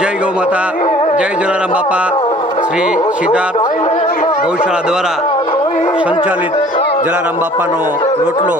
જય ગૌ માતા, જય જલારામ બાપા. શ્રી સિદ્ધાર્થ ગૌશાળા દ્વારા સંચાલિત જલારામ બાપાનો રોટલો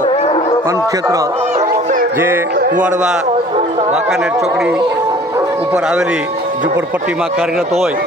વનક્ષેત્ર જે કુવાડવા વાંકાનેર ચોકડી ઉપર આવેલી ઝૂંપડપટ્ટીમાં કાર્યરત હોય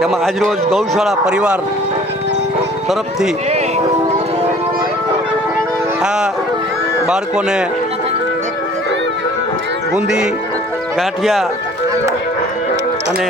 તેમાં આજરોજ ગૌશાળા પરિવાર તરફથી આ બાળકોને બુંદી, ગાંઠિયા અને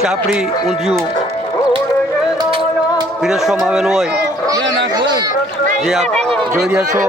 ચાપડી ઊંધિયું પીરસવામાં આવેલું હોય જે આપ જોઈ રહ્યા છો.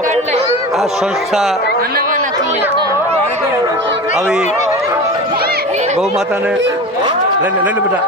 આ સંસ્થા આવી ગૌ માતાને લઈ લે બેટા,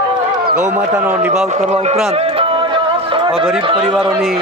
ગૌ માતાનો નિભાવ કરવા ઉપરાંત ગરીબ પરિવારોની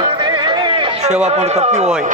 સેવા પણ કરતી હોય.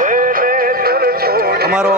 અમારો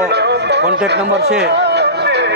કોન્ટેક્ટ નંબર છે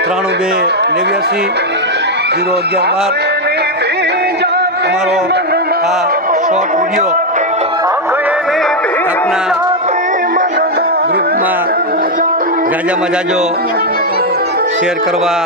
9289 01112. અમારો આ શોર્ટ વિડીયો આપના ગ્રુપમાં જાજામાં જાજો શેર કરવા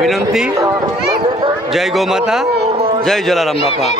વિનંતી. જય ગૌ માતા, જય જલારામ બાપા.